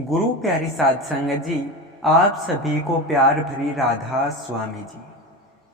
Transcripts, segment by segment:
गुरु प्यारी साध संगत जी, आप सभी को प्यार भरी राधा स्वामी जी।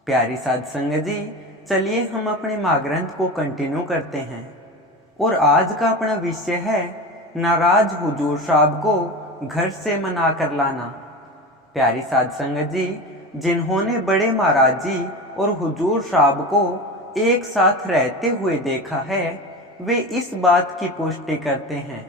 प्यारी साध संगत जी, चलिए हम अपने माँ ग्रंथ को कंटिन्यू करते हैं और आज का अपना विषय है नाराज हुजूर साहब को घर से मना कर लाना। प्यारी साध संगत जी, जिन्होंने बड़े महाराज जी और हुजूर साहब को एक साथ रहते हुए देखा है, वे इस बात की पुष्टि करते हैं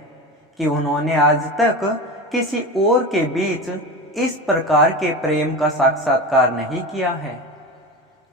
कि उन्होंने आज तक किसी और के बीच इस प्रकार के प्रेम का साक्षात्कार नहीं किया है।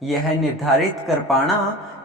यह निर्धारित कर पाना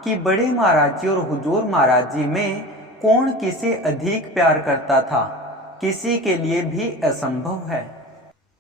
कि बड़े महाराज जी और हुजूर महाराज जी में कौन किसे अधिक प्यार करता था, किसी के लिए भी असंभव है।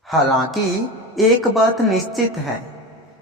हालांकि एक बात निश्चित है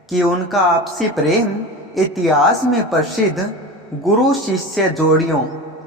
कि उनका आपसी प्रेम इतिहास में प्रसिद्ध गुरु शिष्य जोड़ियों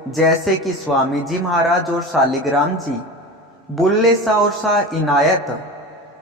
जैसे कि स्वामी जी महाराज और शालिग्राम जी, बुल्ले शाह और शाह इनायत,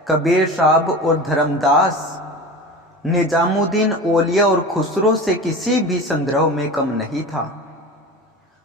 कबीर साहब और धर्मदास, निजामुद्दीन औलिया और खुसरो से किसी भी संदर्भ में कम नहीं था।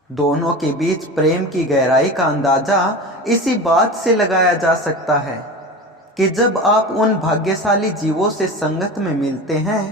दोनों के बीच प्रेम की गहराई का अंदाजा इसी बात से लगाया जा सकता है कि जब आप उन भाग्यशाली जीवों से संगत में मिलते हैं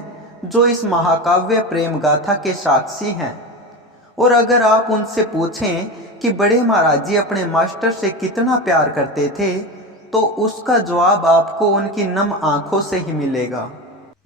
जो इस महाकाव्य प्रेम गाथा के साक्षी हैं, और अगर आप उनसे पूछें कि बड़े महाराज जी अपने मास्टर से कितना प्यार करते थे, तो उसका जवाब आपको उनकी नम आंखों से ही मिलेगा।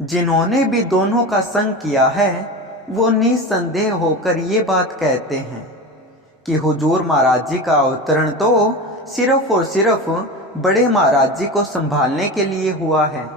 जिन्होंने भी दोनों का संग किया है, वो निसंदेह होकर ये बात कहते हैं कि हुजूर महाराज जी का अवतरण तो सिर्फ और सिर्फ बड़े महाराज जी को संभालने के लिए हुआ है।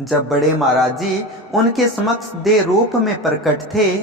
जब बड़े महाराज जी उनके समक्ष देह रूप में प्रकट थे,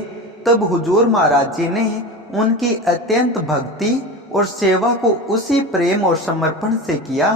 तब हुजूर महाराज जी ने उनकी अत्यंत भक्ति और सेवा को उसी प्रेम और समर्पण से किया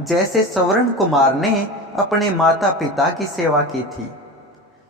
जैसे स्वर्ण कुमार ने अपने माता पिता की सेवा की थी।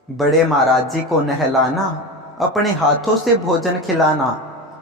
बड़े महाराज जी को नहलाना, अपने हाथों से भोजन खिलाना,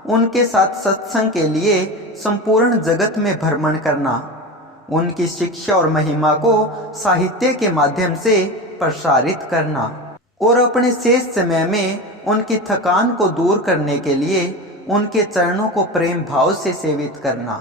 उनके साथ सत्संग के लिए संपूर्ण जगत में भ्रमण करना, उनकी शिक्षा और महिमा को साहित्य के माध्यम से प्रसारित करना और अपने शेष समय में उनकी थकान को दूर करने के लिए उनके चरणों को प्रेम भाव से सेवित करना।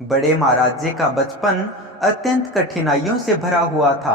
बड़े महाराज जी का बचपन अत्यंत कठिनाइयों से भरा हुआ था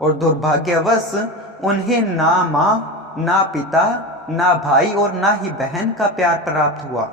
और दुर्भाग्यवश उन्हें ना माँ, ना पिता, ना भाई और ना ही बहन का प्यार प्राप्त हुआ।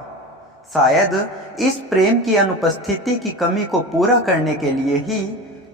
शायद इस प्रेम की अनुपस्थिति की कमी को पूरा करने के लिए ही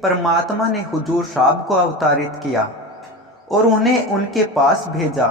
परमात्मा ने हुजूर साहब को अवतारित किया और उन्हें उनके पास भेजा।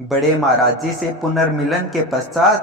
बड़े महाराज जी से पुनर्मिलन के पश्चात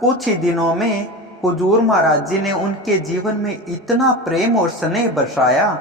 कुछ ही दिनों में हुजूर महाराज जी ने उनके जीवन में इतना प्रेम और स्नेह बरसाया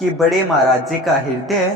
कि बड़े महाराज जी का हृदय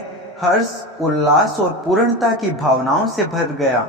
हर्ष, उल्लास और पूर्णता की भावनाओं से भर गया।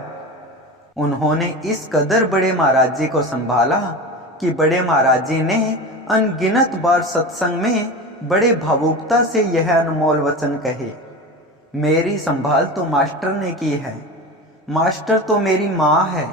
उन्होंने इस कदर बड़े महाराज जी को संभाला कि बड़े महाराज जी ने अनगिनत बार सत्संग में बड़े भावुकता से यह अनमोल वचन कहे, मेरी संभाल तो मास्टर ने की है, मास्टर तो मेरी माँ है,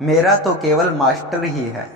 मेरा तो केवल मास्टर ही है।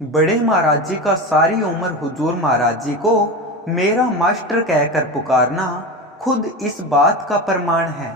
बड़े महाराज जी का सारी उम्र हुजूर महाराज जी को मेरा मास्टर कहकर पुकारना खुद इस बात का प्रमाण है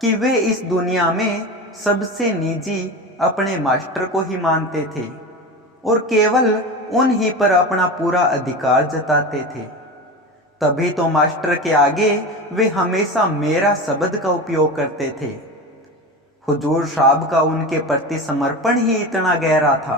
कि वे इस दुनिया में सबसे निजी अपने मास्टर को ही मानते थे और केवल उन ही पर अपना पूरा अधिकार जताते थे। तभी तो मास्टर के आगे वे हमेशा मेरा शब्द का उपयोग करते थे। हुजूर साहब का उनके प्रति समर्पण ही इतना गहरा था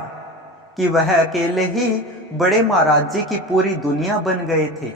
कि वह अकेले ही बड़े महाराज जी की पूरी दुनिया बन गए थे।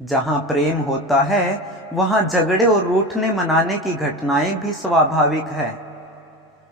जहां प्रेम होता है, वहां झगड़े और रूठने मनाने की घटनाएं भी स्वाभाविक है।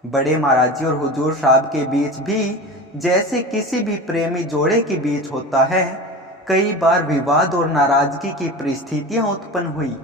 बड़े महाराज जी और हुजूर साहब के बीच भी जैसे किसी भी प्रेमी जोड़े के बीच होता है, कई बार विवाद और नाराजगी की परिस्थितियां उत्पन्न हुई।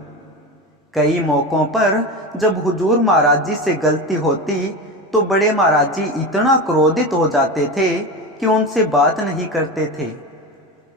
कई मौकों पर जब हुजूर महाराज जी से गलती होती तो बड़े महाराज जी इतना क्रोधित हो जाते थे कि उनसे बात नहीं करते थे।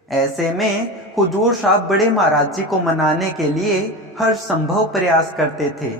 ऐसे में हुजूर साहब बड़े महाराज जी को मनाने के लिए हर संभव प्रयास करते थे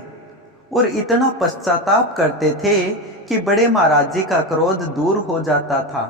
और इतना पश्चाताप करते थे कि बड़े महाराज जी का क्रोध दूर हो जाता था।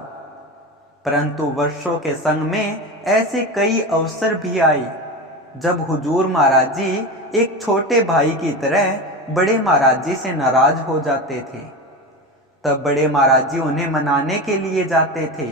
परंतु वर्षों के संग में ऐसे कई अवसर भी आए जब हुजूर महाराज जी एक छोटे भाई की तरह बड़े महाराज जी से नाराज हो जाते थे। तब बड़े महाराज जी उन्हें मनाने के लिए जाते थे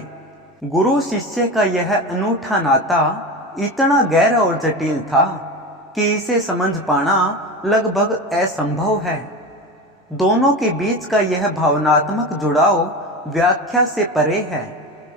गुरु शिष्य का यह अनूठा नाता इतना गहरा और जटिल था कि इसे समझ पाना लगभग असंभव है। दोनों के बीच का यह भावनात्मक जुड़ाव व्याख्या से परे है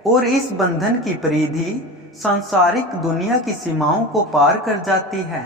और इस बंधन की परिधि सांसारिक दुनिया की सीमाओं को पार कर जाती है।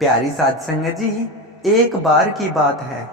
प्यारी साध संगत जी, एक बार की बात है,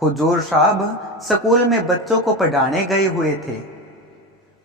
हुजूर साहब स्कूल में बच्चों को पढ़ाने गए हुए थे।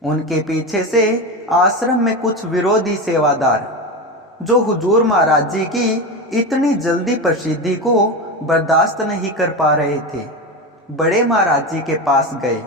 उनके पीछे से आश्रम में कुछ विरोधी सेवादार, जो हुजूर महाराज जी की इतनी जल्दी प्रसिद्धि को बर्दाश्त नहीं कर पा रहे थे, बड़े महाराज जी के पास गए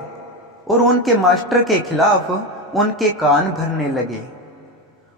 और उनके मास्टर के खिलाफ उनके कान भरने लगे।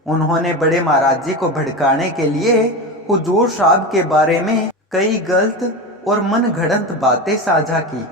उन्होंने बड़े महाराज जी को भड़काने के लिए हुजूर साहब के बारे में कई गलत और मनगढ़ंत बातें साझा की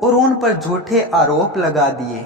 और उन पर झूठे आरोप लगा दिए।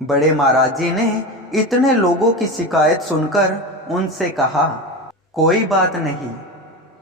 बड़े महाराज जी ने इतने लोगों की शिकायत सुनकर उनसे कहा, कोई बात नहीं,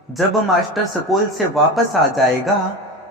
जब मास्टर स्कूल से वापस आ जाएगा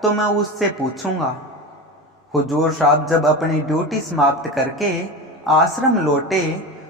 तो मैं उससे पूछूंगा। हुजूर साहब जब अपनी ड्यूटी समाप्त करके आश्रम लौटे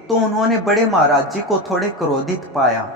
तो उन्होंने बड़े महाराज जी को थोड़े क्रोधित पाया।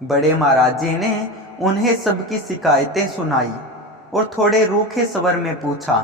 बड़े महाराज जी ने उन्हें सबकी शिकायतें सुनाई और थोड़े रूखे स्वर में पूछा,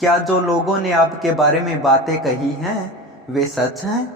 क्या जो लोगों ने आपके बारे में बातें कही हैं वे सच हैं?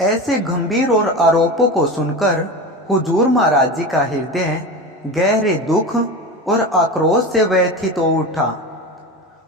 ऐसे गंभीर और आरोपों को सुनकर हुजूर महाराज जी का हृदय गहरे दुख और आक्रोश से व्यथित हो उठा।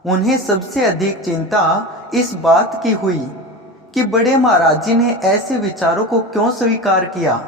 उन्हें सबसे अधिक चिंता इस बात की हुई कि बड़े महाराज जी ने ऐसे विचारों को क्यों स्वीकार किया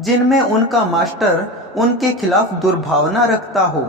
जिनमें उनका मास्टर उनके खिलाफ दुर्भावना रखता हो।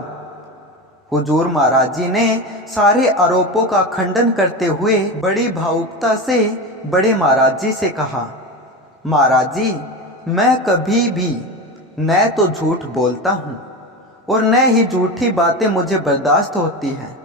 हुजूर महाराज जी ने सारे आरोपों का खंडन करते हुए बड़ी भावुकता से बड़े महाराज जी से कहा, महाराज जी, मैं कभी भी न तो झूठ बोलता हूँ और न ही झूठी बातें मुझे बर्दाश्त होती हैं,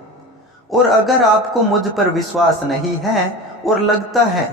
और अगर आपको मुझ पर विश्वास नहीं है और लगता है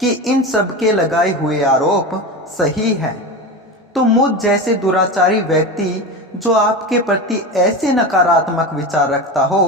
कि इन सब के लगाए हुए आरोप सही है, तो मुझ जैसे दुराचारी व्यक्ति जो आपके प्रति ऐसे नकारात्मक विचार रखता हो,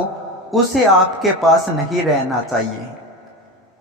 उसे आपके पास नहीं रहना चाहिए।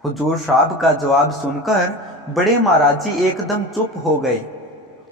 हुजूर साहब का जवाब सुनकर बड़े महाराज जी एकदम चुप हो गए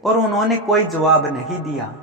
और उन्होंने कोई जवाब नहीं दिया।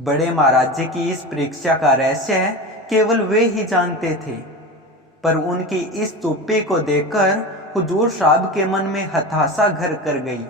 बड़े महाराज जी की इस परीक्षा का रहस्य केवल वे ही जानते थे, पर उनकी इस चुप्पी को देखकर हुजूर साहब के मन में हताशा घर कर गई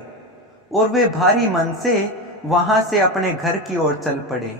और वे भारी मन से वहां से अपने घर की ओर चल पड़े।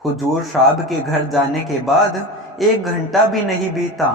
हुजूर साहब के घर जाने के बाद 1 घंटा भी नहीं बीता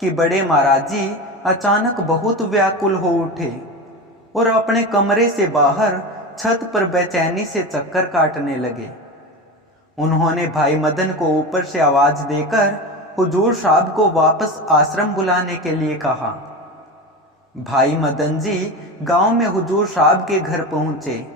कि बड़े महाराज जी अचानक बहुत व्याकुल हो उठे और अपने कमरे से बाहर छत पर बेचैनी से चक्कर काटने लगे। उन्होंने भाई मदन को ऊपर से आवाज देकर हुजूर साहब को वापस आश्रम बुलाने के लिए कहा। भाई मदन जी गांव में हुजूर साहब के घर पहुंचे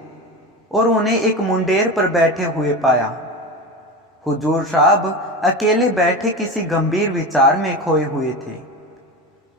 और उन्हें एक मुंडेर पर बैठे हुए पाया। हुजूर साहब अकेले बैठे किसी गंभीर विचार में खोए हुए थे।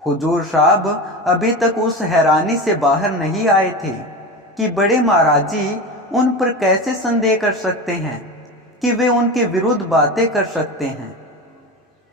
हुजूर साहब अभी तक उस हैरानी से बाहर नहीं आए थे कि बड़े महाराज जी उन पर कैसे संदेह कर सकते हैं कि वे उनके विरुद्ध बातें कर सकते हैं।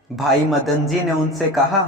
भाई मदन जी ने उनसे कहा,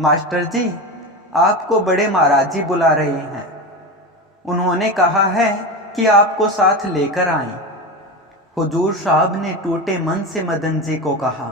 मास्टर जी, आपको बड़े महाराज जी बुला रहे हैं। उन्होंने कहा है कि आपको साथ लेकर आएं। हुजूर साहब ने टूटे मन से मदन जी को कहा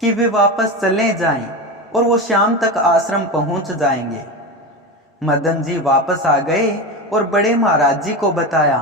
कि वे वापस चले जाएं और वो शाम तक आश्रम पहुंच जाएंगे। मदन जी वापस आ गए और बड़े महाराज जी को बताया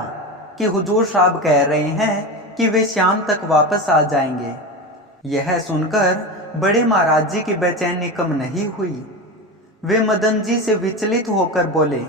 कि हुजूर साहब कह रहे हैं कि वे शाम तक वापस आ जाएंगे। यह सुनकर बड़े महाराज जी की बेचैनी कम नहीं हुई। वे मदन जी से विचलित होकर बोले,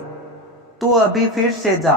तू अभी फिर से जा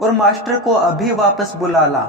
और मास्टर को अभी वापस बुला ला।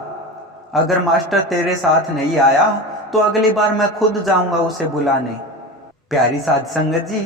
अगर मास्टर तेरे साथ नहीं आया तो अगली बार मैं खुद जाऊंगा उसे बुलाने। प्यारी साध संगत जी,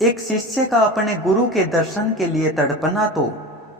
एक शिष्य का अपने गुरु के दर्शन के लिए तड़पना तो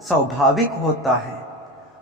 स्वाभाविक होता है,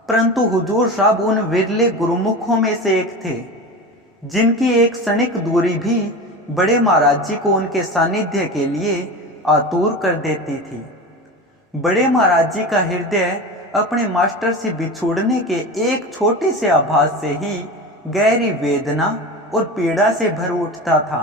परंतु हुजूर साहब उन विरले गुरुमुखों में से एक थे जिनकी एक क्षणिक दूरी भी बड़े महाराज जी को उनके सानिध्य के लिए आतुर कर देती थी। बड़े महाराज जी का हृदय अपने मास्टर से बिछुड़ने के एक छोटे से आभास से ही गहरी वेदना और पीड़ा से भर उठता था।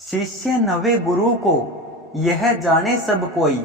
शिष्य नवे गुरु को यह जाने सब कोई,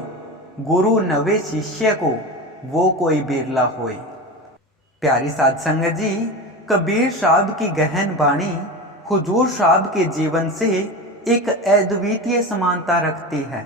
गुरु नवे शिष्य को वो कोई बिरला होए। प्यारी साध संगत जी, कबीर साहब की गहन वाणी हुजूर साहब के जीवन से एक अद्वितीय समानता रखती है,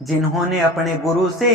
जिन्होंने अपने गुरु से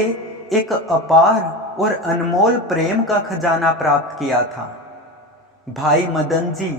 एक अपार और अनमोल प्रेम का खजाना प्राप्त किया था। भाई मदन जी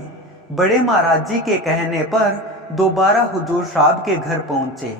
बड़े महाराज जी के कहने पर दोबारा हुजूर साहब के घर पहुंचे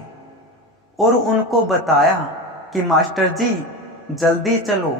और उनको बताया कि मास्टर जी जल्दी चलो,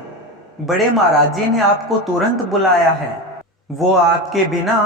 बड़े महाराज जी ने आपको तुरंत बुलाया है। वो आपके बिना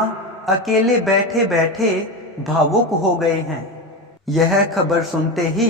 अकेले बैठे बैठे भावुक हो गए हैं। यह खबर सुनते ही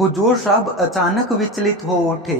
हुजूर साहब अचानक विचलित हो उठे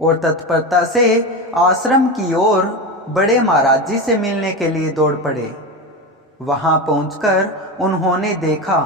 और तत्परता से आश्रम की ओर बड़े महाराज जी से मिलने के लिए दौड़ पड़े। वहां पहुंचकर उन्होंने देखा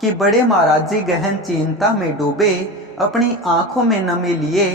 कि बड़े महाराज जी गहन चिंता में डूबे अपनी आंखों में नमी लिए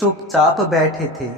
चुपचाप बैठे थे।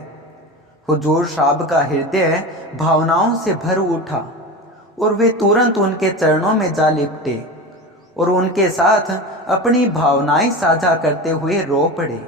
हुजूर साहब का हृदय भावनाओं से भर उठा और वे तुरंत उनके चरणों में जा लिपटे और उनके साथ अपनी भावनाएं साझा करते हुए रो पड़े।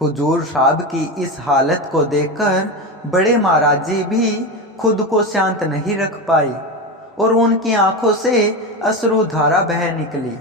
हुजूर साहब की इस हालत को देखकर बड़े महाराज जी भी खुद को शांत नहीं रख पाए और उनकी आंखों से अश्रुधारा बह निकली।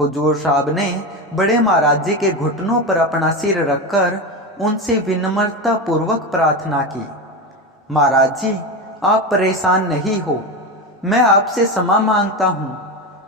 हुजूर साहब ने बड़े महाराज जी के घुटनों पर अपना सिर रखकर उनसे विनम्रता पूर्वक प्रार्थना की, महाराज जी आप परेशान नहीं हो, मैं आपसे क्षमा मांगता हूँ,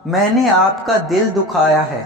मैंने आपका दिल दुखाया है,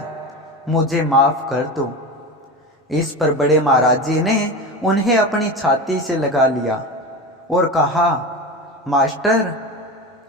मुझे माफ कर दो। इस पर बड़े महाराज जी ने उन्हें अपनी छाती से लगा लिया और कहा, मास्टर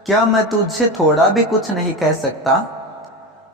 क्या मैं तुझसे थोड़ा भी कुछ नहीं कह सकता?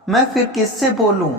मैं फिर किससे बोलूं?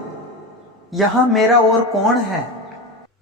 यहाँ मेरा और कौन है?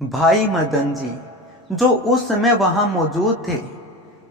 भाई मदन जी जो उस समय वहां मौजूद थे,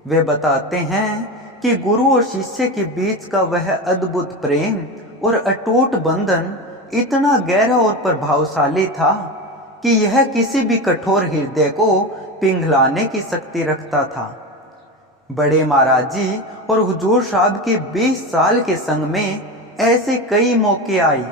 वे बताते हैं कि गुरु और शिष्य के बीच का वह अद्भुत प्रेम और अटूट बंधन इतना गहरा और प्रभावशाली था कि यह किसी भी कठोर हृदय को पिघलाने की शक्ति रखता था। बड़े महाराज जी और हुजूर साहब के 20 साल के संग में ऐसे कई मौके आए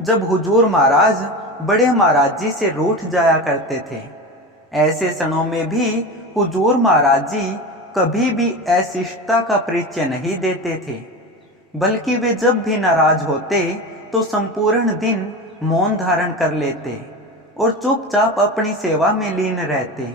जब हुजूर महाराज बड़े महाराज जी से रूठ जाया करते थे। ऐसे क्षणों में भी हुजूर महाराज जी कभी भी अशिष्टता का परिचय नहीं देते थे, बल्कि वे जब भी नाराज होते तो संपूर्ण दिन मौन धारण कर लेते और चुपचाप अपनी सेवा में लीन रहते।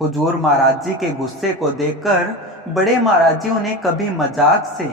हुजूर महाराज जी के गुस्से को देखकर बड़े महाराज जी उन्हें कभी मजाक से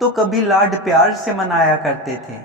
तो कभी लाड प्यार से मनाया करते थे।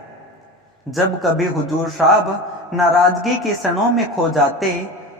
जब कभी हुजूर साहब नाराजगी के क्षणों में खो जाते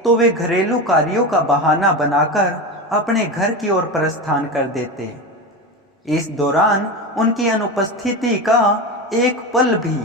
तो वे घरेलू कार्यों का बहाना बनाकर अपने घर की ओर प्रस्थान कर देते। इस दौरान उनकी अनुपस्थिति का एक पल भी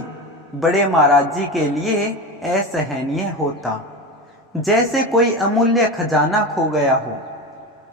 बड़े महाराज जी के लिए असहनीय होता, जैसे कोई अमूल्य खजाना खो गया हो।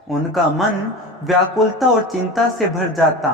उनका मन व्याकुलता और चिंता से भर जाता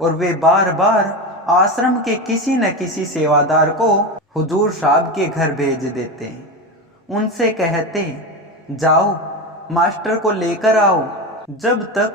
और वे बार बार आश्रम के किसी न किसी सेवादार को हुजूर साहब के घर भेज देते। उनसे कहते, जाओ मास्टर को लेकर आओ। जब तक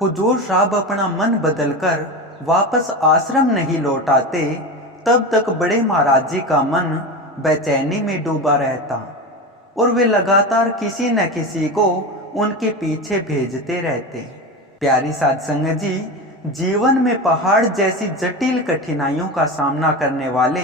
हुजूर साहब अपना मन बदलकर वापस आश्रम नहीं लौट आते, तब तक बड़े महाराज जी का मन बेचैनी में डूबा रहता और वे लगातार किसी न किसी को उनके पीछे भेजते रहते। प्यारी साध संगत जी, जीवन में पहाड़ जैसी जटिल कठिनाइयों का सामना करने वाले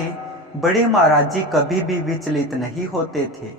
बड़े महाराज जी कभी भी विचलित नहीं होते थे,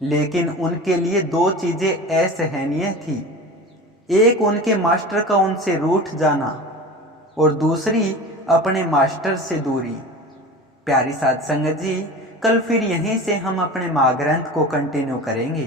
लेकिन उनके लिए 2 चीजें असहनीय थी। एक उनके मास्टर का उनसे रूठ जाना और दूसरी अपने मास्टर से दूरी। प्यारी साध संगत जी, कल फिर यहीं से हम अपने माँ ग्रंथ को कंटिन्यू करेंगे।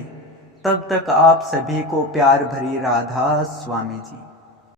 तब तक आप सभी को प्यार भरी राधा स्वामी जी।